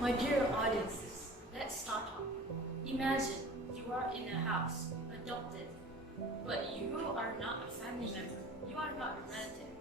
My dear audiences, let's start off. Imagine you are in a house, adopted, but you are not a family member, you are not a relative,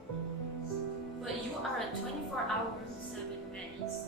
but you are a 24-hour-7 nannies,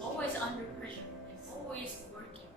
always under pressure and always working.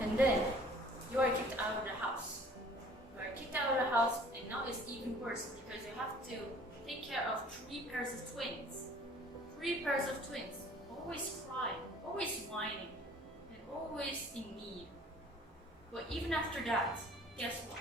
And then, you are kicked out of the house. You are kicked out of the house, and now it's even worse because you have to take care of 3 pairs of twins. 3 pairs of twins, always crying, always whining, and always in need. But even after that, guess what?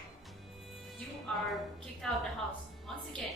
You are kicked out of the house once again,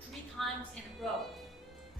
3 times in a row.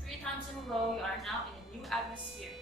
3 times in a row, you are now in a new atmosphere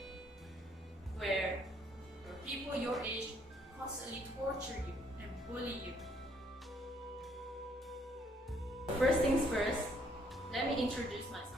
where people your age constantly torture you and bully you. First things first, let me introduce myself.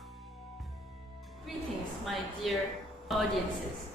Greetings, my dear audiences.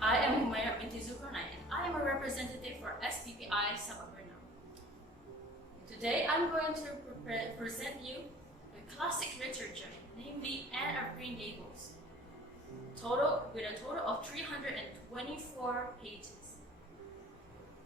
I am HUMAYRA BINTI ZULQARNAIN and I am a representative for SPPI Sabak Bernam. Today I'm going to present you a classic literature, namely Anne of Green Gables, with a total of 324 pages.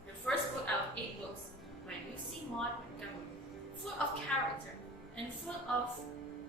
The first book out of 8 books by Lucy Maud Montgomery, full of character and full of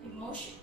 emotion.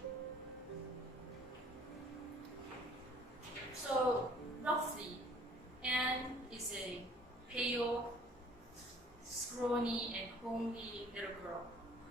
So, roughly, Anne is a pale, scrawny, and homely little girl.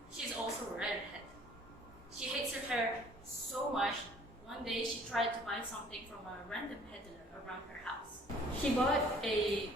She's also a redhead. She hates her hair so much, one day she tried to buy something from a random peddler around her house. She bought a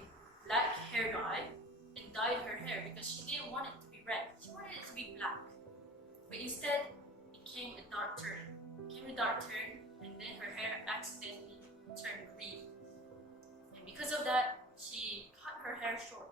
black hair dye and dyed her hair because she didn't want it to be red. She wanted it to be black. But instead, it came a dark turn. And then her hair accidentally turned green. And because of that, she cut her hair short.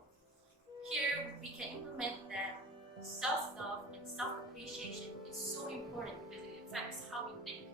Here, we can implement that self-love and self-appreciation is so important because it affects how we think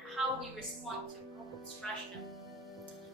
and how we respond to problems rationally.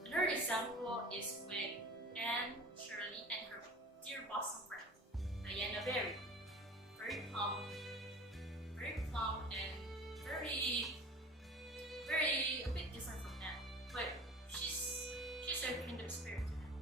Another example is when Anne, Shirley, and her dear bosom friend, Diana Berry, very plump and very a bit different from Anne, but she's a kindred spirit to Anne.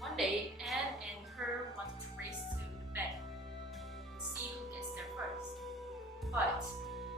One day, Anne and her wanted to race to the bed and see who gets there first, but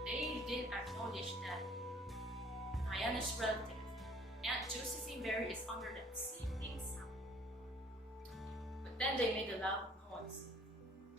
they didn't acknowledge that Diana's relative, Aunt Josephine Berry, is under that sleeping sound. But then they made a loud noise.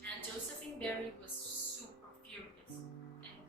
Aunt Josephine Berry was super furious, and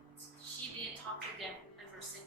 she didn't talk to them ever since.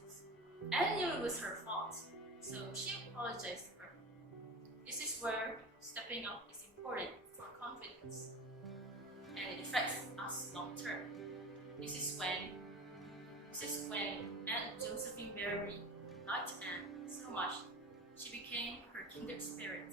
Anne knew it was her fault, so she apologized to her. This is where stepping up is important for confidence, and it affects us long term. This is when Aunt Josephine Berry liked Anne so much, she became her kindred spirit.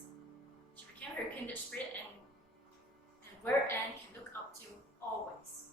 And where Anne can look up to always.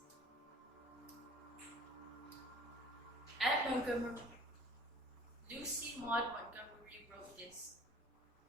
Lucy Maud Montgomery wrote this,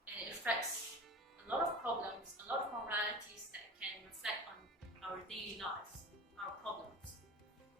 and it affects a lot of problems, a lot of moralities that can reflect on our daily lives, our problems.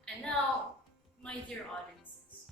And now, my dear audiences,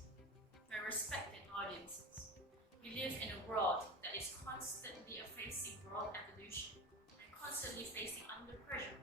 my respected audiences, we live in a world that is constantly facing world evolution and constantly facing under pressure.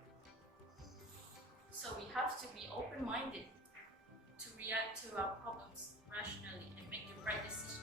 So we have to be open-minded to react to our problems rationally and make the right decision.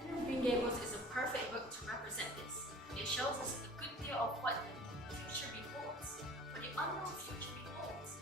Anne of Green Gables is a perfect book to represent this. It shows us a good deal of what the future beholds, what the unknown future beholds.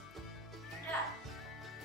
Hear that?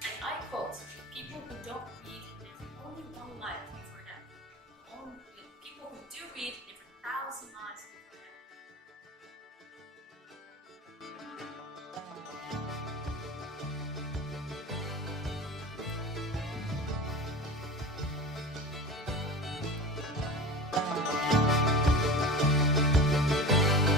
And I quote, "People who